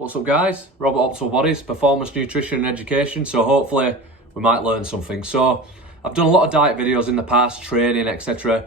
What's up guys? Robert Optimal Bodies, Performance, Nutrition and Education. So hopefully we might learn something. So I've done a lot of diet videos in the past, training, etc.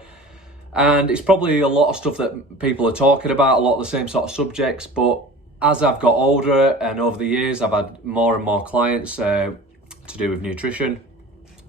And it's probably a lot of stuff that people are talking about, a lot of the same sort of subjects. But as I've got older and over the years, I've had more and more clients to do with nutrition,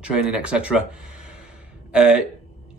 training, etc.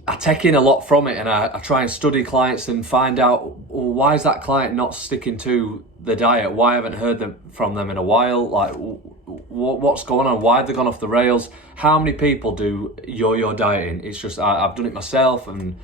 I take in a lot from it, and I try and study clients and find out, well, why is that client not sticking to the diet? Why I haven't heard from them in a while? Like, what's going on? Why have they gone off the rails? How many people do yo-yo dieting? It's just, I've done it myself, and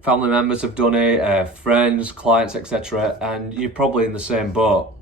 family members have done it, friends, clients, etc. And you're probably in the same boat.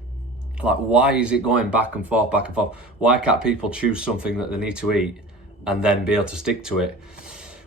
Like, why is it going back and forth, back and forth? Why can't people choose something that they need to eat and then be able to stick to it?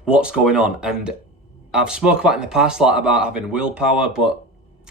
What's going on? And I've spoke about in the past, like, about having willpower, but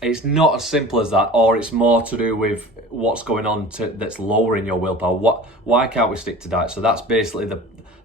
it's not as simple as that, or it's more to do with what's going on that's lowering your willpower. Why can't we stick to diet? So that's basically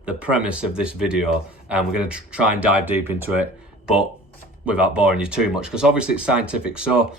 the premise of this video, and we're going to try and dive deep into it, but without boring you too much, because obviously it's scientific. So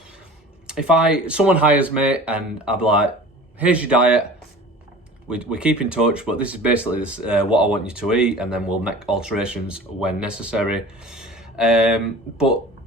if someone hires me and I'm like, here's your diet, we keep in touch, but this is basically what I want you to eat, and then we'll make alterations when necessary.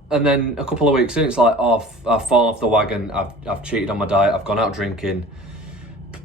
And then a couple of weeks in, it's like, oh, I've fallen off the wagon, I've cheated on my diet, I've gone out drinking,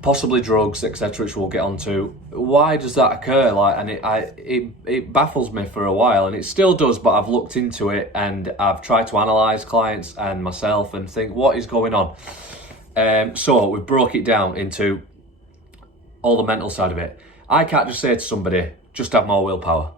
possibly drugs, etc., which we'll get onto. Why does that occur? Like, and it baffles me for a while, and it still does, but I've looked into it and I've tried to analyse clients and myself and think, what is going on? So we broke it down into all the mental side of it. I can't just say to somebody, just have more willpower.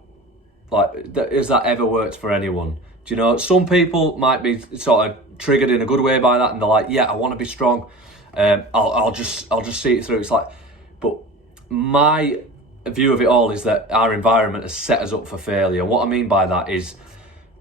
Like, has that ever worked for anyone? Do you know, some people might be sort of triggered in a good way by that, and they're like, yeah, I want to be strong. I'll just see it through. It's like, but my view of it all is that our environment has set us up for failure. What I mean by that is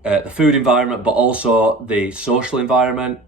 the food environment, but also the social environment.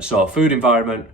So food environment,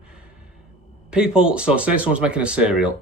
people, so say someone's making a cereal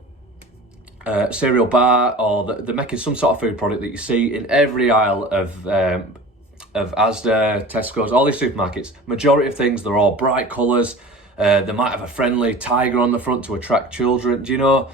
bar, or they're making some sort of food product that you see in every aisle of Asda, Tesco's, all these supermarkets. Majority of things, they're all bright colours. They might have a friendly tiger on the front to attract children. Do you know,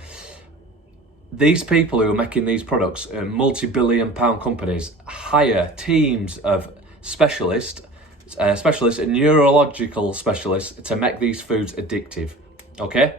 these people who are making these products, multi-billion-pound companies, hire teams of specialists and neurological specialists to make these foods addictive, okay?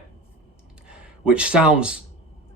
Which sounds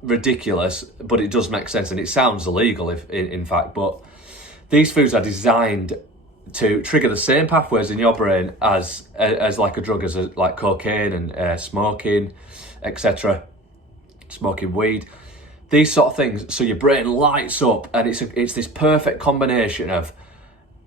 ridiculous, but it does make sense, and it sounds illegal in fact, but these foods are designed to trigger the same pathways in your brain as like a drug, like cocaine and smoking, etc., smoking weed, these sort of things. So your brain lights up, and it's this perfect combination of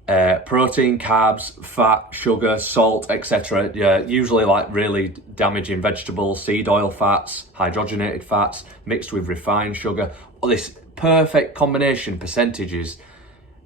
protein, carbs, fat, sugar, salt, etc. Yeah, usually like really damaging vegetables, seed oil fats, hydrogenated fats mixed with refined sugar. All this perfect combination percentages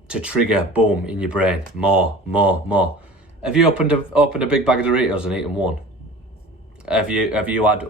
to trigger, boom, in your brain, more. Have you opened a big bag of Doritos and eaten one? Have you had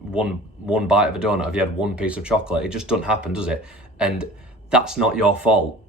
one bite of a donut? Have you had one piece of chocolate? It just doesn't happen, does it? And that's not your fault,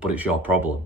but it's your problem.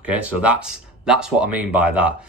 Okay, so that's what I mean by that.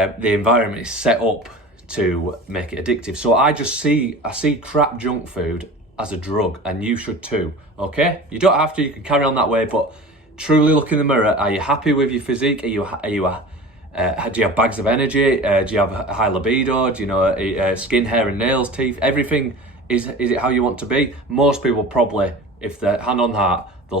The environment is set up to make it addictive. So I see crap junk food as a drug, and you should too. Okay, you don't have to. You can carry on that way, but truly look in the mirror. Are you happy with your physique? Do you have bags of energy? Do you have a high libido? Do you know skin, hair, and nails, teeth? Everything is it how you want to be? Most people probably, if they're hand on heart, they'll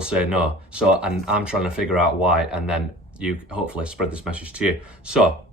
say no. So, and I'm trying to figure out why, and then you hopefully spread this message to you. So,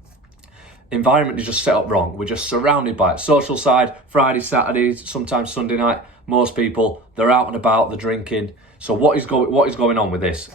environment is just set up wrong. We're just surrounded by it. Social side, Friday, Saturday, sometimes Sunday night. Most people, they're out and about, they're drinking. So what is going on with this?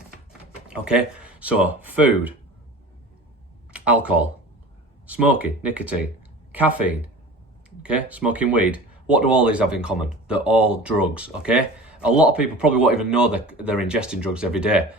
Okay, so food, alcohol, smoking, nicotine, caffeine, okay, smoking weed. What do all these have in common? They're all drugs, okay? A lot of people probably won't even know that they're ingesting drugs every day.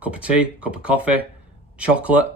Cup of tea, cup of coffee, chocolate,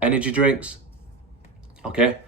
energy drinks, okay?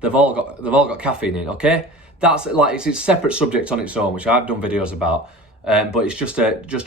They've all got caffeine in, okay? That's like, it's a separate subject on its own, which I've done videos about. But it's just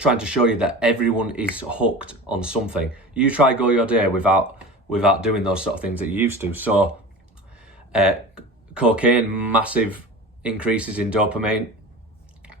trying to show you that everyone is hooked on something. You try go your day without doing those sort of things that you used to. So Cocaine, massive increases in dopamine.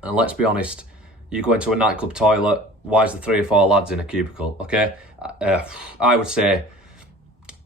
And let's be honest, you go into a nightclub toilet, why is there 3 or 4 lads in a cubicle? Okay, I would say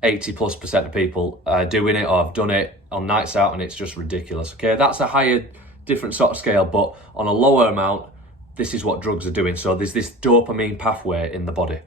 80+% of people are doing it or have done it on nights out, and it's just ridiculous. Okay, that's a higher, different sort of scale, but on a lower amount, this is what drugs are doing. So there's this dopamine pathway in the body.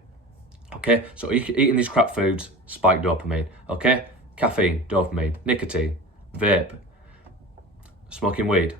Okay, so eating these crap foods spike dopamine. Okay, caffeine, dopamine, nicotine, vape, smoking weed.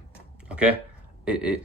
Okay,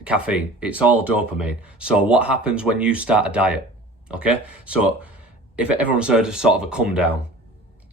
caffeine, it's all dopamine. So what happens when you start a diet? Okay, so if everyone's heard of sort of a come down,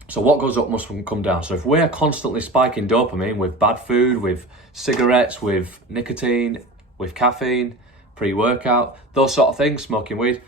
so what goes up must come down. So if we're constantly spiking dopamine with bad food, with cigarettes, with nicotine, with caffeine, pre-workout, those sort of things, smoking weed,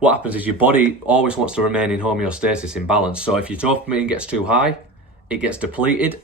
what happens is your body always wants to remain in homeostasis, in balance. So if your dopamine gets too high, it gets depleted,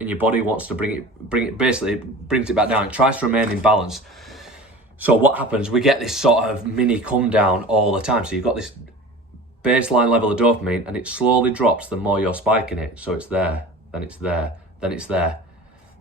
and your body wants to bring it, basically brings it back down. It tries to remain in balance. So what happens? We get this sort of mini come down all the time. So you've got this baseline level of dopamine, and it slowly drops the more you're spiking it. So it's there, then it's there, then it's there.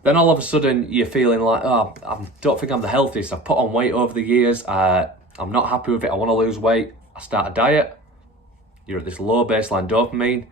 Then all of a sudden you're feeling like, oh, I don't think I'm the healthiest. I've put on weight over the years. I'm not happy with it. I want to lose weight. I start a diet. You're at this low baseline dopamine.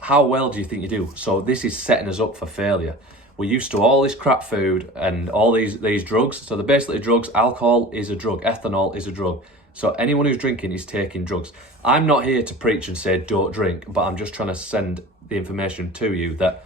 How well do you think you do? So this is setting us up for failure. We're used to all this crap food and all these drugs. So they're basically drugs. Alcohol is a drug. Ethanol is a drug. So anyone who's drinking is taking drugs. I'm not here to preach and say don't drink, but I'm just trying to send the information to you that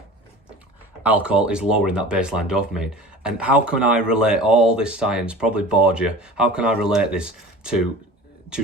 alcohol is lowering that baseline dopamine. And how can I relate all this science, probably bored you, how can I relate this to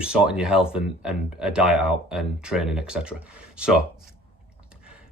sorting your health and a diet out and training, etc. So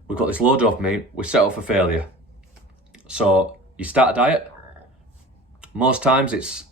we've got this low dopamine, we're set up for failure. So you start a diet, most times it's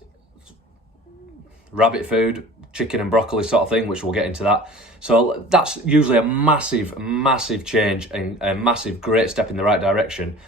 rabbit food, chicken and broccoli sort of thing, which we'll get into that. So that's usually a massive, massive change and a massive great step in the right direction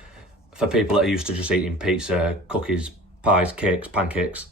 for people that are used to just eating pizza, cookies, pies, cakes, pancakes,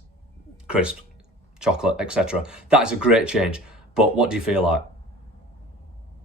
crisps, chocolate, etc. That is a great change. But what do you feel like?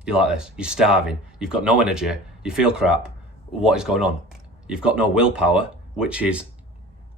You're like this, you're starving, you've got no energy, you feel crap. What is going on? You've got no willpower, which is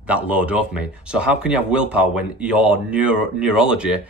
that low dopamine. So how can you have willpower when your neurology,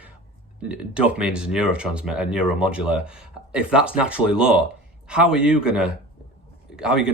dopamine is a neurotransmitter, a neuromodulator, if that's naturally low, how are you gonna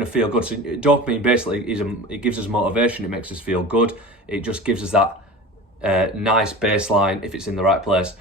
feel good? So dopamine basically it gives us motivation, it makes us feel good, it just gives us that nice baseline if it's in the right place,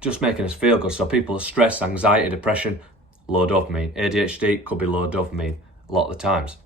just making us feel good. So people are stress, anxiety, depression, low dopamine. ADHD could be low dopamine a lot of the times.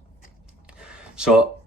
So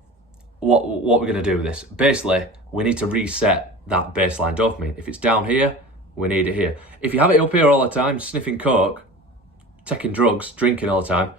what we're going to do with this, basically we need to reset that baseline dopamine. If it's down here, we need it here. If you have it up here all the time, sniffing coke, taking drugs, drinking all the time,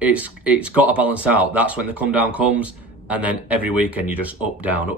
it's got to balance out. That's when the come down comes, and then every weekend you just up down,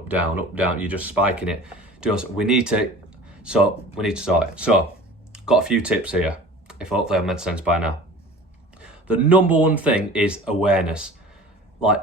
you're just spiking it. We need to sort it. So got a few tips here, if hopefully I've made sense by now. The number one thing is awareness. Like,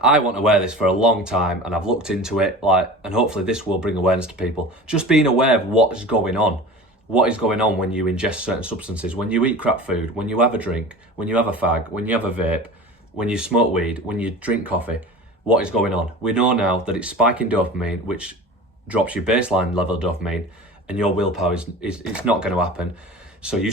I want to wear this for a long time, and I've looked into it, and hopefully this will bring awareness to people. Just being aware of what is going on. What is going on when you ingest certain substances, when you eat crap food, when you have a drink, when you have a fag, when you have a vape, when you smoke weed, when you drink coffee. What is going on? We know now that it's spiking dopamine, which drops your baseline level of dopamine, and your willpower is it's not going to happen. So you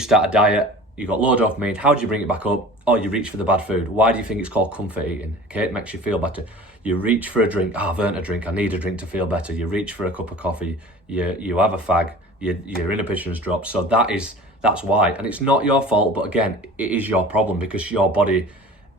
start a diet, you got low dopamine. How do you bring it back up? Oh, you reach for the bad food. Why do you think it's called comfort eating? Okay, it makes you feel better. You reach for a drink. Oh, I've earned a drink. I need a drink to feel better. You reach for a cup of coffee. You have a fag. Your inhibitions drop. So that's why. And it's not your fault, but again, it is your problem because your body,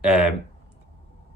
it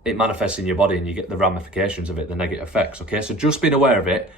manifests in your body and you get the ramifications of it, the negative effects. Okay, so just being aware of it,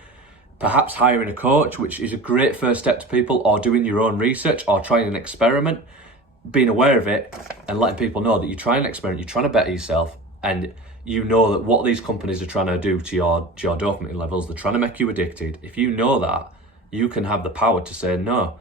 perhaps hiring a coach, which is a great first step to people, or doing your own research or trying an experiment. Being aware of it and letting people know that you're trying an experiment, you're trying to better yourself, and you know that what these companies are trying to do to your dopamine levels, they're trying to make you addicted. If you know that, you can have the power to say, no,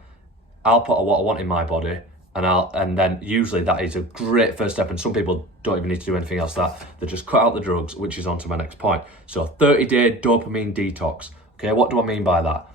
I'll put what I want in my body, and then usually that is a great first step, and some people don't even need to do anything else. That they just cut out the drugs, which is on to my next point. So 30-day dopamine detox. Okay, what do I mean by that?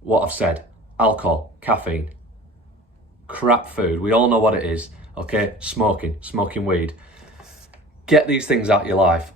What I've said, alcohol, caffeine, crap food, we all know what it is. okay? Smoking weed. Get these things out of your life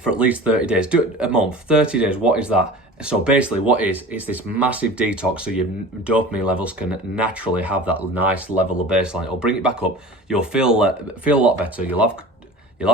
for at least 30 days. Do it a month, 30 days, what is that? So basically what it's this massive detox so your dopamine levels can naturally have that nice level of baseline. It'll bring it back up. You'll feel a lot better. You'll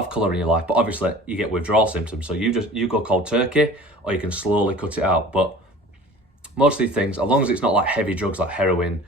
have colour in your life, but obviously you get withdrawal symptoms. So you go cold turkey, or you can slowly cut it out. But most of these things, as long as it's not like heavy drugs like heroin,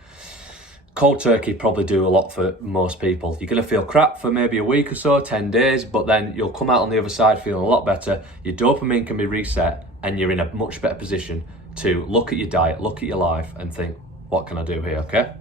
cold turkey probably do a lot for most people. You're going to feel crap for maybe a week or so, 10 days, but then you'll come out on the other side feeling a lot better. Your dopamine can be reset, and you're in a much better position to look at your diet, look at your life, and think, what can I do here, okay?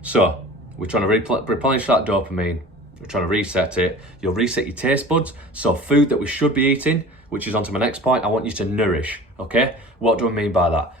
So we're trying to replenish that dopamine. We're trying to reset it. You'll reset your taste buds. So food that we should be eating, which is onto my next point, I want you to nourish, okay? What do I mean by that?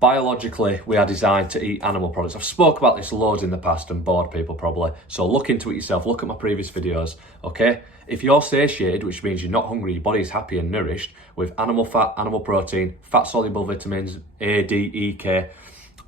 Biologically, we are designed to eat animal products. I've spoke about this loads in the past and bored people probably. So look into it yourself, look at my previous videos, okay? If you're satiated, which means you're not hungry, your body is happy and nourished with animal fat, animal protein, fat-soluble vitamins, A, D, E, K,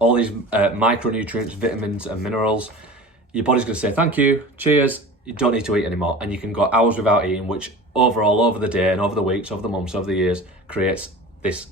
all these micronutrients, vitamins and minerals, your body's gonna say, thank you, cheers, you don't need to eat anymore. And you can go hours without eating, which overall, over the day and over the weeks, over the months, over the years, creates this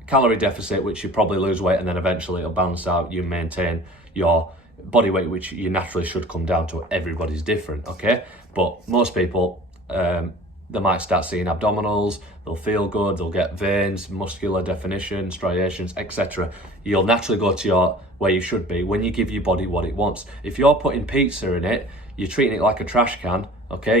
calorie deficit, which you probably lose weight, and then eventually it'll balance out. You maintain your body weight, which you naturally should come down to. Everybody's different, okay? But most people, they might start seeing abdominals, they'll feel good, they'll get veins, muscular definition, striations, etc. You'll naturally go to where you should be when you give your body what it wants. If you're putting pizza in it, you're treating it like a trash can, okay?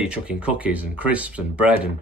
You're chucking cookies and crisps and bread, and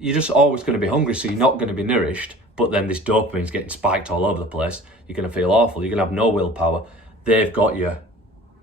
you're just always going to be hungry, so you're not going to be nourished. But then this dopamine's getting spiked all over the place. You're going to feel awful. You're going to have no willpower. They've got you.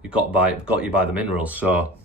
You've got you by the minerals. So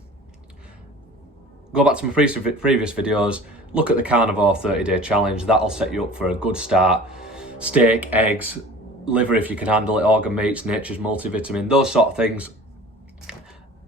go back to my previous videos. Look at the carnivore 30-day challenge. That'll set you up for a good start. Steak, eggs, liver if you can handle it, organ meats, nature's multivitamin, those sort of things.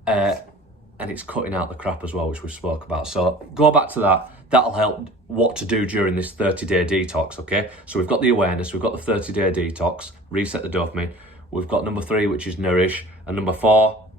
And it's cutting out the crap as well, which we spoke about. So go back to that. That'll help what to do during this 30-day detox, okay? So we've got the awareness, we've got the 30-day detox, reset the dopamine. We've got number 3, which is nourish. And number 4,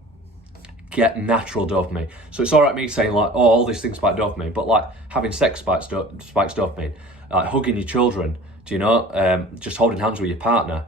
get natural dopamine. So it's all right me saying like, oh, all these things spike dopamine, but like having sex spikes dopamine, like hugging your children, just holding hands with your partner,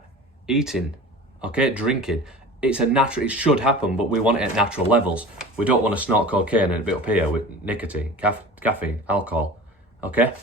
eating, okay, drinking. It's a natural, it should happen, but we want it at natural levels. We don't want to snort cocaine and be up here with nicotine, caffeine, alcohol, okay?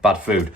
Bad food.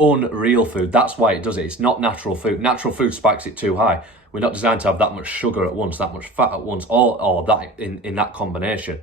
Unreal food, that's why it does it. It's not natural food. Natural food spikes it too high. We're not designed to have that much sugar at once, that much fat at once, or that in that combination,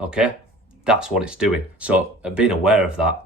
okay? That's what it's doing. So being aware of that,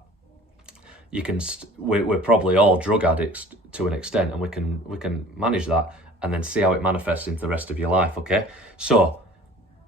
we're probably all drug addicts to an extent, and we can manage that and then see how it manifests into the rest of your life, okay? So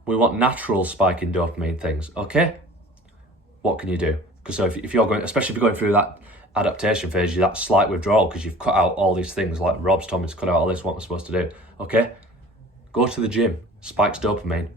we want natural spiking dopamine things, okay? What can you do? Because so if you're going, especially if you're going through that adaptation phase, that slight withdrawal because you've cut out all these things, like Rob's told me to cut out all this, what am I supposed to do? Okay? Go to the gym, spikes dopamine,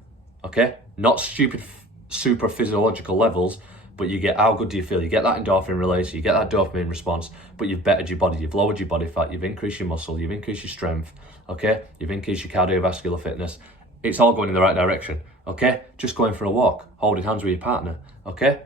okay? Not stupid, super physiological levels, but you get how good do you feel? You get that endorphin release, you get that dopamine response, but you've bettered your body, you've lowered your body fat, you've increased your muscle, you've increased your strength, okay? You've increased your cardiovascular fitness. It's all going in the right direction, okay? Just going for a walk, holding hands with your partner, okay?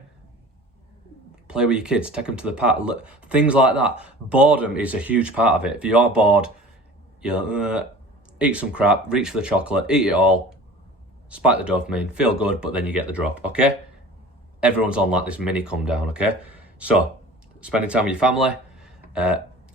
Play with your kids, take them to the park, things like that. Boredom is a huge part of it. If you're bored, eat some crap, reach for the chocolate, eat it all, spike the dopamine, feel good, but then you get the drop, okay? Everyone's on like this mini come down, okay? So, spending time with your family,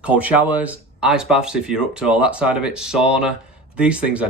cold showers, ice baths if you're up to all that side of it, sauna. These things are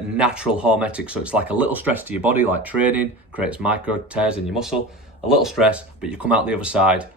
natural hormetic, so it's like a little stress to your body, like training, creates micro tears in your muscle. A little stress, but you come out the other side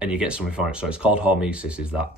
and you get something from it. So it's called hormesis, is that.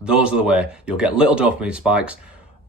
Those are the way you'll get little dopamine spikes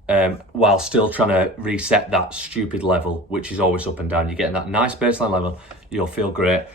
while still trying to reset that stupid level, which is always up and down. You're getting that nice baseline level, you'll feel great.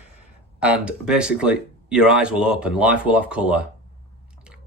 And basically your eyes will open, life will have colour,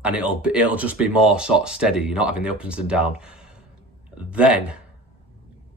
and it'll just be more sort of steady. You're not having the ups and downs. Then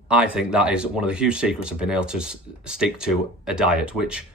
I think that is one of the huge secrets of being able to stick to a diet, which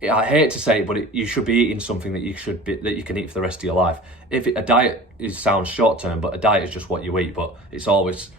I hate to say it, but you should be eating something that you can eat for the rest of your life. A diet sounds short term, but a diet is just what you eat, but it's always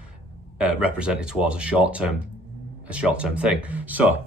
represented towards a short-term thing. So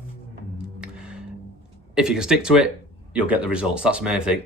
if you can stick to it, you'll get the results. That's the main thing.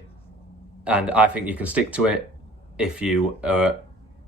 And I think you can stick to it if you are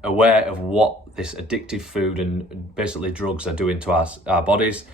aware of what this addictive food and basically drugs are doing to our bodies.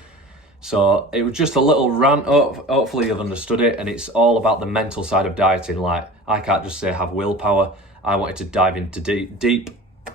So it was just a little rant. Hopefully you've understood it, and it's all about the mental side of dieting. Like, I can't just say have willpower. I wanted to dive into deep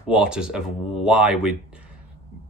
waters of why we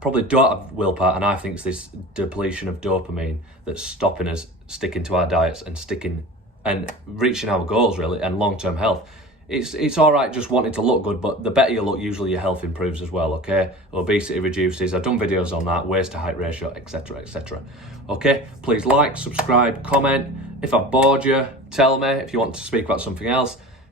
probably don't have willpower, and I think it's this depletion of dopamine that's stopping us sticking to our diets and reaching our goals, really, and long-term health. It's all right just wanting to look good, but the better you look, usually your health improves as well, okay? Obesity reduces. I've done videos on that, waist to height ratio, etc., etc. Okay, please like, subscribe, comment. If I've bored you, tell me. If you want to speak about something else,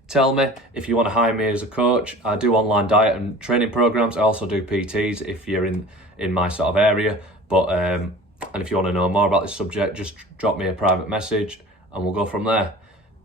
tell me. If you want to hire me as a coach, I do online diet and training programs. I also do PTs if you're in my sort of area. But and if you want to know more about this subject, just drop me a private message and we'll go from there.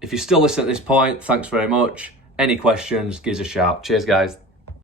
If you're still listening at this point, thanks very much. Any questions, give us a shout. Cheers, guys.